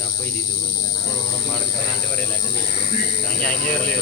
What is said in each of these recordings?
ದಪ್ಪ ಇದ್ದಿದ್ದು ಮಾಡ್ಕೊಂಡು ಹಂಗೆ ಹಂಗೆ ಇರಲಿ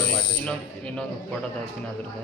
ಇನ್ನೊಂದು ಫೋಟೋ ತಗೋತೀನಿ ಅದ್ರದ್ದು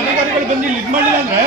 ಅಧಿಕಾರಿಗಳು ಬಂದು ಇಲ್ಲಿ ಇದು ಮಾಡಿಲ್ಲ ಅಂದ್ರೆ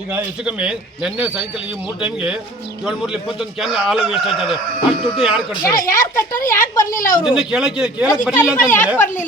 ಈಗ ಹೆಚ್ಚು ಕಮ್ಮಿ ನಿನ್ನೆ ಸಾಯಂಕಾಲ ಈ 3 ಟೈಮ್ಗೆ 721 ಕ್ಯಾನ್ ಹಾಲು ವೇಸ್ಟ್ ಆಯ್ತದೆ. ಅಷ್ಟು ದುಡ್ಡು ಯಾರು ಕಟ್ತಾರೆ? ಇದನ್ನ ಕೇಳಕ್ಕೆ ಬರ್ಲಿಲ್ಲ ಅಂತಂದ್ರೆ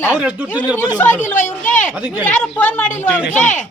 ಅವ್ರು ಎಷ್ಟು ದುಡ್ಡು ತಿಂದಿರ್ಬೋದು?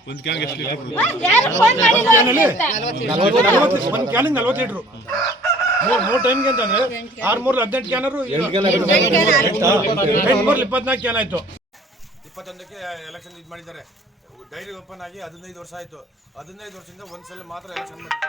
ಒಂದು ಕ್ಯಾನಿಗೆ 40 ಲೀಟ್ರು 3 ಟೈಮ್ಗೆ ಅಂತಂದ್ರೆ 6×3 18 ಕ್ಯಾನರು 8×3 24 ಕ್ಯಾನ್ ಆಯ್ತು. 21ಕ್ಕೆ ಎಲೆಕ್ಷನ್ ಇದು ಮಾಡಿದ್ದಾರೆ. ಡೈರಿ ಓಪನ್ ಆಗಿ 15 ವರ್ಷ ಆಯ್ತು. 15 ವರ್ಷದಿಂದ ಒಂದ್ಸಲ ಮಾತ್ರ ಎಲೆಕ್ಷನ್ ಮಾಡಿದ್ದು.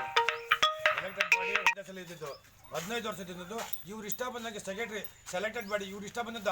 ಎಲೆಕ್ಟೆಡ್ ಬಾಡಿ ಒಂದೇ ಸಲ ಇದ್ದಿದ್ದು. 15 ವರ್ಷ ಇದ್ದಿದ್ದು. ಇವ್ರು ಇಷ್ಟ ಬಂದಂಗೆ ಸೆಕ್ರೆಟರಿ ಸೆಲೆಕ್ಟೆಡ್ ಬಾಡಿ ಇವ್ರು ಇಷ್ಟ ಬಂದಿದ್ದ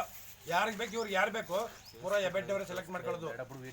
ಯಾರಿಗೆ ಬೇಕು ಇವ್ರಿಗೆ ಯಾರು ಬೇಕು ಪೂರಾ ಎಬೆಡ್ ಅವರೇ ಸೆಲೆಕ್ಟ್ ಮಾಡ್ಕೊಳ್ಳೋದು.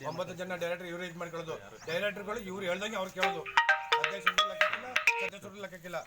9 ಜನ ಡೈರೆಕ್ಟರ್ ಇವ್ರು ಇದು ಮಾಡ್ಕೊಳ್ಳೋದು. ಡೈರೆಕ್ಟರ್ಗಳು ಇವ್ರು ಹೇಳ್ದಂಗೆ ಅವ್ರು ಕೇಳೋದು. ಅಧ್ಯಕ್ಷರು ಲೆಕ್ಕಕ್ಕಿಲ್ಲ, ಸದಸ್ಯರು ಲೆಕ್ಕಕ್ಕಿಲ್ಲ.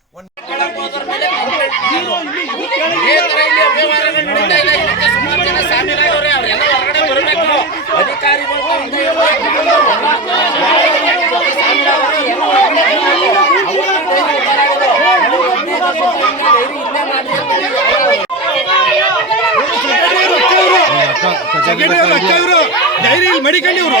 ಡೈರಿ ಮಡಿಕಂಡಿ ಇವರು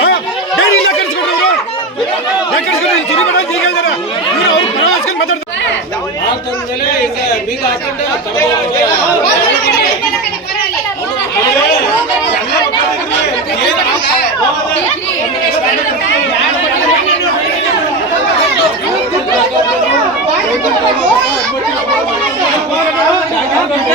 ಡೈರಿ ಇಲ್ಲ ಕರ್ಸ್ಕೊಂಡ್ರು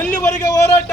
ಎಲ್ಲಿವರೆಗೆ ಹೋರಾಟ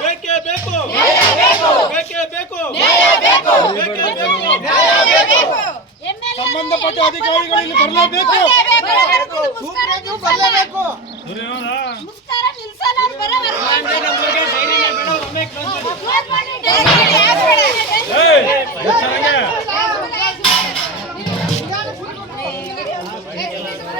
ಬೇಕೇ ಬೇಕು ಸಂಬಂಧಪಟ್ಟ ಅಧಿಕಾರಿಗಳು ಇಲ್ಲಿ ಬರಲೇಬೇಕು.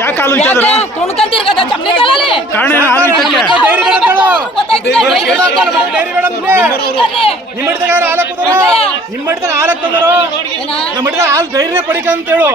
ಯಾಕೆ ಹಾಲು ಕಾರಣ ನಿಮ್ಮ ಹಾಲು ತಂದರು ನಮ್ಮ ಹಾಲು ಧೈರ್ಯ ಪಡಿಕ ಅಂತ ಹೇಳು.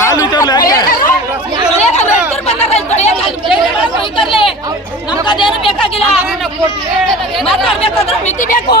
ಹಾಲು ನಮ್ಗದೇನು ಬೇಕಾಗಿಲ್ಲ, ಮಾತಾಡ್ಬೇಕಾದ್ರೆ ಮಿತಿ ಬೇಕು.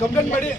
ಕಂಪ್ಲೇಂಟ್ ಮಾಡಿ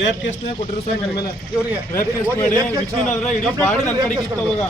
ರೇಪ್ ಕೇಸ್ನೇ ಕೊಟ್ಟಿರೋ ಸರ್ ನನ್ನ ಮೇಲೆ. ಇವರಿಗೆ ರೇಪ್ ಕೇಸ್ ಮಾಡಿ ವಿಚ್ಚಿನಾದ್ರೆ ಇಡೀ ಬಾಡಿ ನನ್ನ ಕಡೆಗೆ ಇತ್ತು. ಅವಾಗ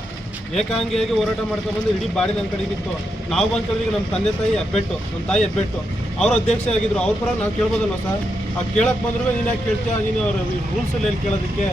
ಏಕಾಂಗಿಯಾಗಿ ಹೋರಾಟ ಮಾಡ್ಕೊಂಡು ಬಂದು ಇಡೀ ಬಾಡಿ ನನ್ನ ಕಡೆಗೆ ಇತ್ತು. ನಾವು ಬಂದ್ಕೊಳ್ಳಿ ನಮ್ಮ ತಂದೆ ತಾಯಿ ಹೆಬ್ಬೆಟ್ಟು, ನಮ್ಮ ತಾಯಿ ಹೆಬ್ಬೆಟ್ಟು, ಅವ್ರ ಅಧ್ಯಕ್ಷ ಆಗಿದ್ರು. ಅವ್ರ ಪರ ನಾವು ಕೇಳ್ಬೋದಲ್ವ ಸರ್? ಆ ಕೇಳಕ್ಕೆ ಬಂದ್ರು ನೀನು ಯಾಕೆ ಕೇಳ್ತೀಯ, ನೀನು ಅವ್ರ ರೂಲ್ಸಲ್ಲಿ ಏನು ಕೇಳೋದಕ್ಕೆ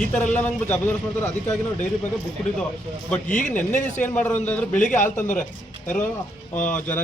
ಈ ಥರ ಎಲ್ಲ ನಂಗೆ ಜಬರ್ದಸ್ತ್ ಮಾಡ್ತಾರೆ. ಅದಕ್ಕಾಗಿ ನಾವು ಡೈರಿ ಬಗ್ಗೆ ಬುಕ್ ಕೊಟ್ಟಿದ್ದು. ಬಟ್ ಈಗ ನಿನ್ನೆ ದಿವಸ ಏನು ಮಾಡೋರು ಅಂತಂದ್ರೆ ಬೆಳಿಗ್ಗೆ ಹಾಲು ತಂದವ್ರೆ ಯಾರು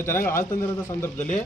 ಜನಗಳು ಹಾಲು ತಂದಿರೋ ಸಂದರ್ಭದಲ್ಲಿ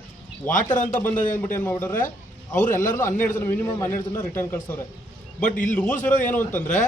ವಾಟರ್ ಅಂತ ಬಂದದ್ದು ಅಂದ್ಬಿಟ್ಟು ಏನು ಮಾಡ್ಬಿಟ್ರೆ ಅವ್ರು ಎಲ್ಲರೂ 12 ಜನ ಮಿನಿಮಮ್ 12 ಜನ ರಿಟರ್ನ್ ಕಳಿಸವ್ರೆ. ಬಟ್ ಇಲ್ಲಿ ರೂಲ್ಸ್ ಇರೋದು ಏನು ಅಂತಂದರೆ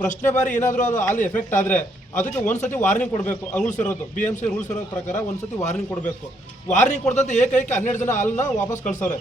ಪ್ರಶ್ನೆ ಬಾರಿ ಏನಾದರೂ ಅದು ಹಾಲು ಎಫೆಕ್ಟ್ ಆದರೆ ಅದಕ್ಕೆ ಒಂದ್ಸತಿ ವಾರ್ನಿಂಗ್ ಕೊಡಬೇಕು. ರೂಲ್ಸ್ ಇರೋದು BMC ರೂಲ್ಸ್ ಇರೋ ಪ್ರಕಾರ ಒಂದ್ಸತಿ ವಾರ್ನಿಂಗ್ ಕೊಡಬೇಕು. ವಾರ್ನಿಂಗ್ ಕೊಡ್ದಂತ ಏಕೈಕ 12 ಜನ ಹಾಲನ್ನ ವಾಪಸ್ ಕಳ್ಸವ್ರೆ.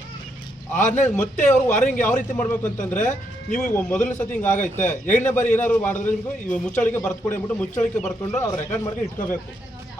ಮತ್ತೆ ಅವರು ವಾರ್ನಿಂಗ್ ಯಾವ ರೀತಿ ಮಾಡಬೇಕು ಅಂತಂದರೆ, ನೀವು ಮೊದಲನೇ ಸತಿ ಹಿಂಗೆ ಆಗೈತೆ, 2ನೇ ಬಾರಿ ಏನಾದ್ರು ಮಾಡಿದ್ರೆ ನಿಮಗೆ ಇವಾಗ ಮುಚ್ಚಳಿಕೆ ಬರ್ಕೊಡಿ ಅಂದ್ಬಿಟ್ಟು ಮುಚ್ಚಳಿಕೆ ಬರ್ಕೊಂಡು ಅವ್ರು ರೆಕಾರ್ಡ್ ಮಾಡ್ಕೊಂಡು ಇಟ್ಕೋಬೇಕು.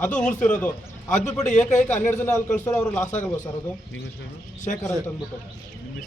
ಅದು ರೂಲ್ಸ್ ಇರೋದು. ಅದು ಬಿಟ್ಬಿಟ್ಟು ಏಕೈಕ 12 ಜನ ಅಲ್ಲಿ ಕಳಿಸ್ತಾರೆ, ಅವರು ಲಾಸ್ ಆಗಲ್ವ ಸರ್? ಅದು ಶೇಖರ್ ಅಂತ ಅಂದ್ಬಿಟ್ಟು